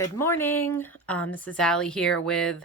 Good morning. This is Allie here with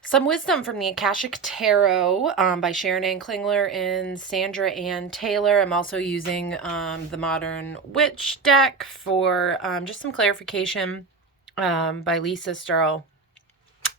some wisdom from the Akashic Tarot by Sharon Ann Klingler and Sandra Ann Taylor. I'm also using the Modern Witch deck for just some clarification by Lisa Sterl.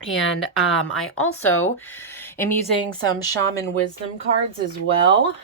And I also am using some Shaman Wisdom cards as well.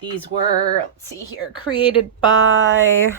These were, let's see here, created by...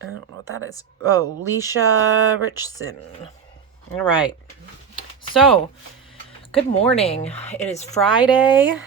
I don't know what that is. Oh, Leisha Richson. All right. So, good morning. It is Friday.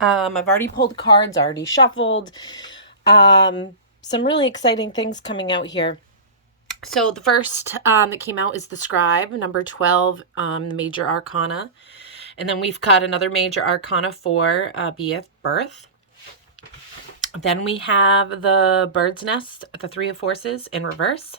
I've already pulled cards, already shuffled. Some really exciting things coming out here. So, the first that came out is the Scribe, number 12, the Major Arcana. And then we've got another Major Arcana for Birth. Then we have the Bird's Nest, the Three of Forces in reverse.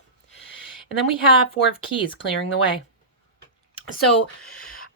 And then we have Four of Keys, clearing the way. So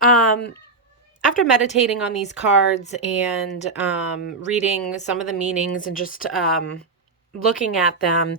after meditating on these cards and reading some of the meanings and just looking at them,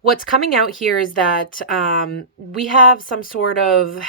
what's coming out here is that we have some sort of...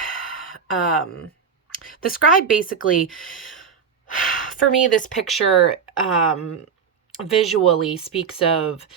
the Scribe basically, for me, this picture... visually speaks of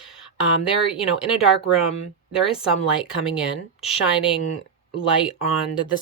they're, in a dark room, there is some light coming in, shining light on the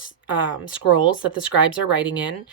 scrolls that the scribes are writing in.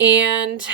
And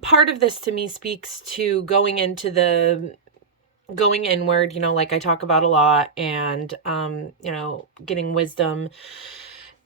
part of this to me speaks to going inward, like I talk about a lot, and, getting wisdom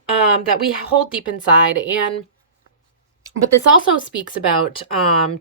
that we hold deep inside. But this also speaks about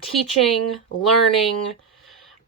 teaching, learning.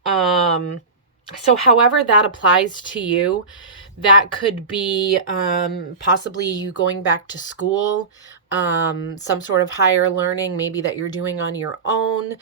So however that applies to you, that could be possibly you going back to school, some sort of higher learning, maybe that you're doing on your own.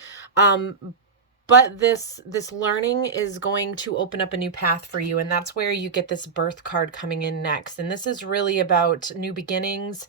But this learning is going to open up a new path for you. And that's where you get this Birth card coming in next. And this is really about new beginnings,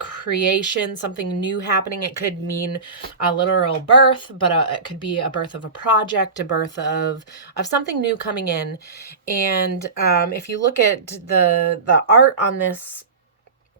creation, something new happening. It could mean a literal birth, but it could be a birth of a project, a birth of something new coming in. And if you look at the art on this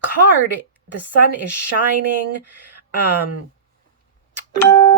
card, the sun is shining.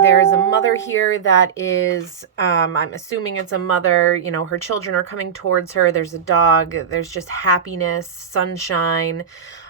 There's a mother here that is, I'm assuming it's a mother, her children are coming towards her. There's a dog. There's just happiness, sunshine.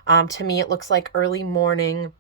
To me, it looks like early morning.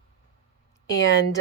And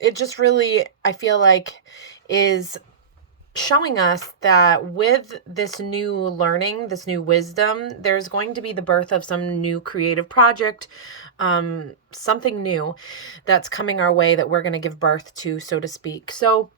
it just really, I feel like, is showing us that with this new learning, this new wisdom, there's going to be the birth of some new creative project, something new that's coming our way that we're going to give birth to, so to speak. So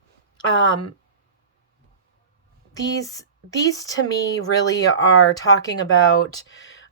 these to me really are talking about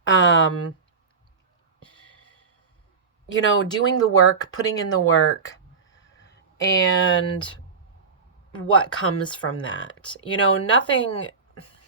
doing the work, putting in the work, and what comes from that. Nothing,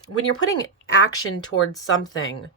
when you're putting action towards something,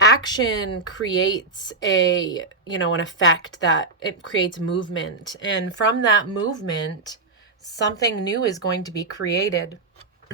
action creates an effect that it creates movement. And from that movement, something new is going to be created.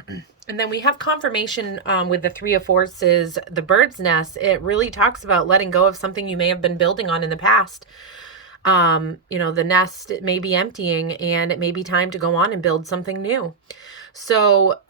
And then we have confirmation with the Three of Forces, the Bird's Nest. It really talks about letting go of something you may have been building on in the past. The nest may be emptying, and it may be time to go on and build something new. So,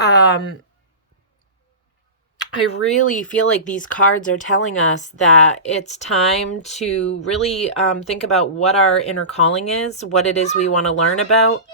I really feel like these cards are telling us that it's time to really think about what our inner calling is, what it is we want to learn about,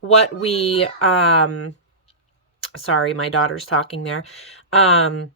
what we, sorry, my daughter's talking there. Sorry,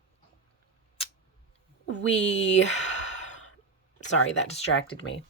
that distracted me.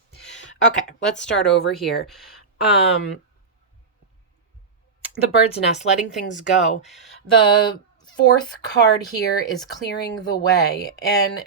Okay, let's start over here. The Bird's Nest, letting things go. The fourth card here is clearing the way. And,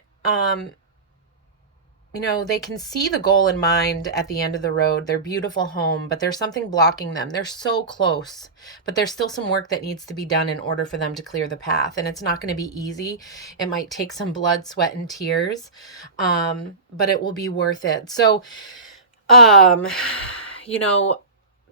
they can see the goal in mind at the end of the road, their beautiful home, but there's something blocking them. They're so close, but there's still some work that needs to be done in order for them to clear the path. And it's not going to be easy. It might take some blood, sweat, and tears, but it will be worth it. So,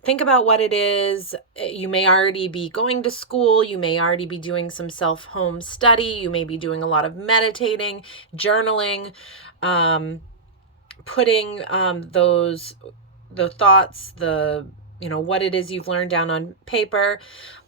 think about what it is. You may already be going to school. You may already be doing some self-home study. You may be doing a lot of meditating, journaling, putting the thoughts, what it is you've learned down on paper.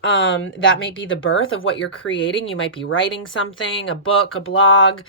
That may be the birth of what you're creating. You might be writing something, a book, a blog.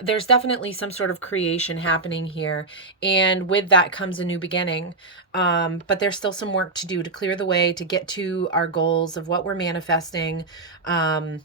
There's definitely some sort of creation happening here. And with that comes a new beginning. But there's still some work to do to clear the way, to get to our goals of what we're manifesting. And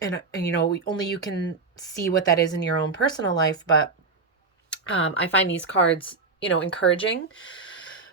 only you can see what that is in your own personal life. But I find these cards, encouraging,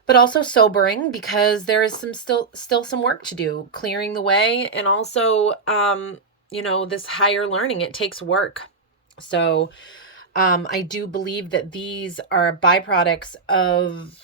but also sobering, because there is still some work to do, clearing the way. And also, this higher learning, it takes work. So, I do believe that these are byproducts of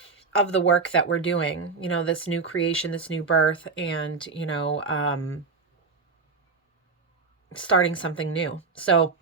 the work that we're doing, this new creation, this new birth, and, starting something new. So,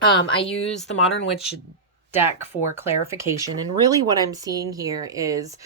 I use the Modern Witch deck for clarification, and really what I'm seeing here is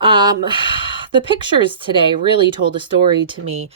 the pictures today really told a story to me.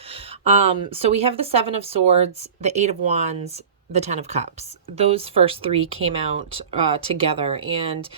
So we have the Seven of Swords, the Eight of Wands, the Ten of Cups. Those first three came out together, and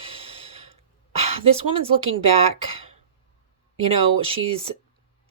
this woman's looking back.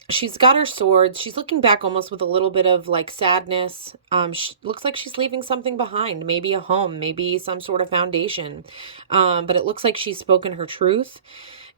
She's got her swords. She's looking back almost with a little bit of like sadness. Looks like she's leaving something behind, maybe a home, maybe some sort of foundation. But it looks like she's spoken her truth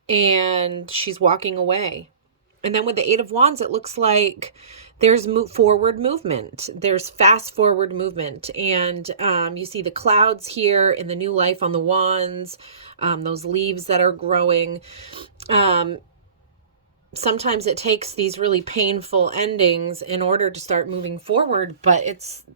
and she's walking away. And then with the Eight of Wands, it looks like there's forward movement. There's fast forward movement. And you see the clouds here and the new life on the wands, those leaves that are growing. Sometimes it takes these really painful endings in order to start moving forward, but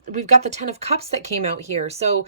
we've got the Ten of Cups that came out here. So,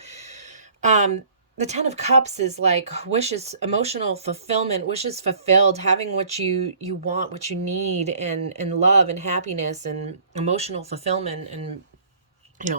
the Ten of Cups is like wishes, emotional fulfillment, wishes fulfilled, having what you want, what you need, and love and happiness and emotional fulfillment and,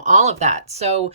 all of that. So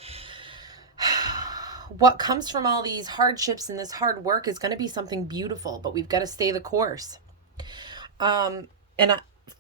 what comes from all these hardships and this hard work is going to be something beautiful, but we've got to stay the course.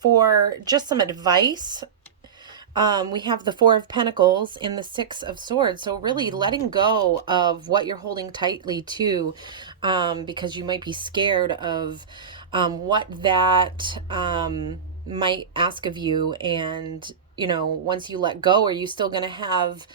For just some advice, we have the Four of Pentacles and the Six of Swords. So really letting go of what you're holding tightly to, because you might be scared of what that might ask of you. And, once you let go, are you still going to have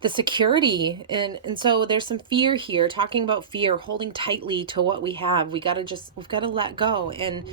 the security? And so there's some fear here, talking about fear, holding tightly to what we have. We've got to let go and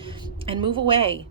move away,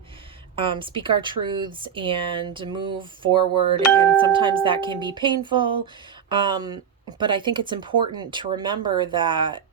speak our truths and move forward. And sometimes that can be painful. But I think it's important to remember that,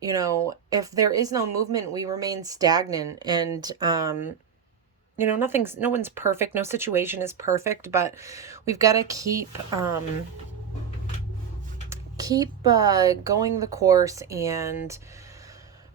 if there is no movement, we remain stagnant. And, no one's perfect. No situation is perfect, but we've got to keep going the course and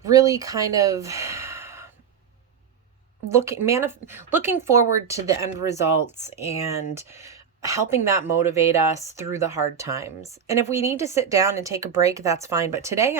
really kind of looking forward to the end results and helping that motivate us through the hard times. And if we need to sit down and take a break, that's fine. But today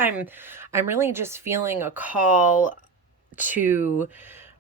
I'm really just feeling a call to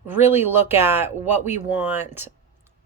really look at what we want.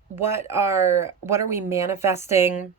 What are we manifesting?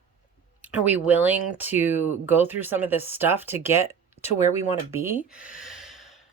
Are we willing to go through some of this stuff to get to where we want to be?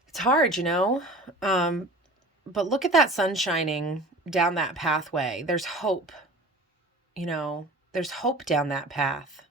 It's hard, but look at that sun shining down that pathway. There's hope, there's hope down that path.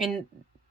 And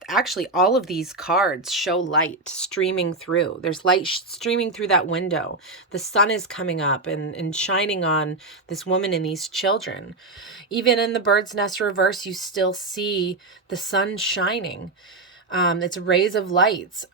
actually, all of these cards show light streaming through. There's light streaming through that window. The sun is coming up and shining on this woman and these children. Even in the bird's nest reverse, you still see the sun shining. Its rays of lights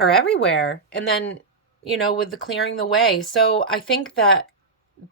are everywhere. And then, with the clearing the way. So I think that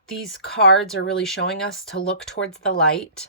these cards are really showing us to look towards the light,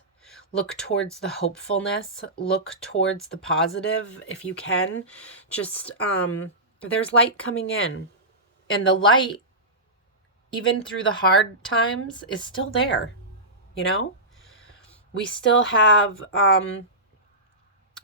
look towards the hopefulness, look towards the positive if you can. Just, there's light coming in. And the light, even through the hard times, is still there. We still have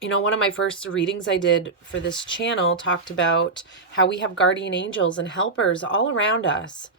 You know, one of my first readings I did for this channel talked about how we have guardian angels and helpers all around us.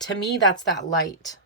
To me, that's that light,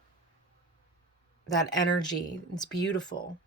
that energy. It's beautiful.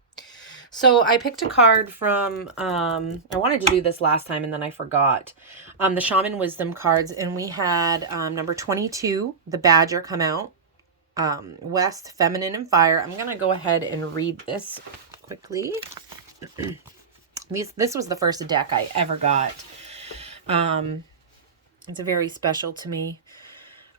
So I picked a card from, I wanted to do this last time and then I forgot, the Shaman Wisdom cards. And we had number 22, the Badger, come out. West, Feminine, and Fire. I'm going to go ahead and read this quickly. This was the first deck I ever got. It's very special to me.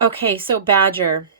Okay, so Badger.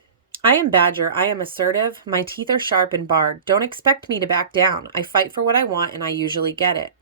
I am Badger. I am assertive. My teeth are sharp and barred. Don't expect me to back down. I fight for what I want, and I usually get it.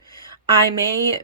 I may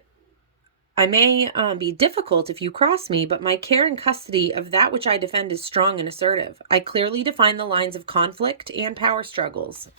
be difficult if you cross me, but my care and custody of that which I defend is strong and assertive. I clearly define the lines of conflict and power struggles.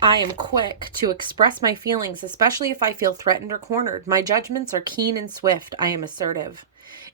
I am quick to express my feelings, especially if I feel threatened or cornered. My judgments are keen and swift. I am assertive.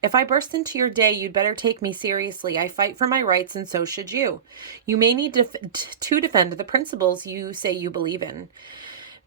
If I burst into your day, you'd better take me seriously. I fight for my rights, and so should you. You may need to defend the principles you say you believe in.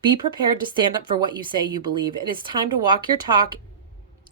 Be prepared to stand up for what you say you believe. It is time to walk your talk.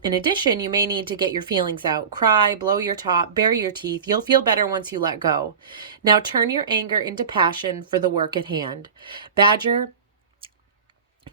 In addition, you may need to get your feelings out. Cry, blow your top, bare your teeth. You'll feel better once you let go. Now turn your anger into passion for the work at hand. Badger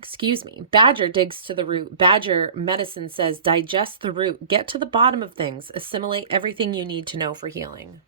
digs to the root. Badger medicine says digest the root. Get to the bottom of things. Assimilate everything you need to know for healing.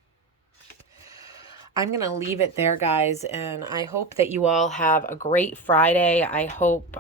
I'm going to leave it there, guys, and I hope that you all have a great Friday. I hope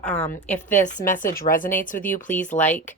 if this message resonates with you, please like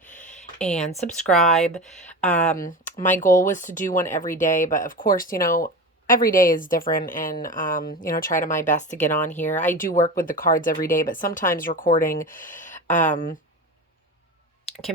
and subscribe. My goal was to do one every day, but of course, you know, every day is different, and, you know, try to my best to get on here. I do work with the cards every day, but sometimes recording can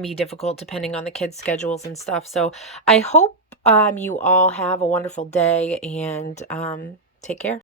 be difficult depending on the kids' schedules and stuff. So I hope you all have a wonderful day, and take care.